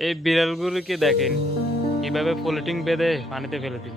এই বিড়ালগুলোকে দেখেন কিভাবে পলিথিন বেঁধে পানিতে ফেলে দিল।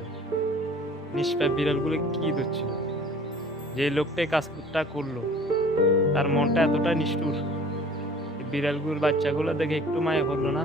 নিষ্পাপ বিড়ালগুলো কি ধরছিল? যে লোকটা এই কাজটা করলো তার মনটা এতটা নিষ্ঠুর, এই বিড়ালগুলোর বাচ্চাগুলো দেখে একটু মায়া পড়লো না?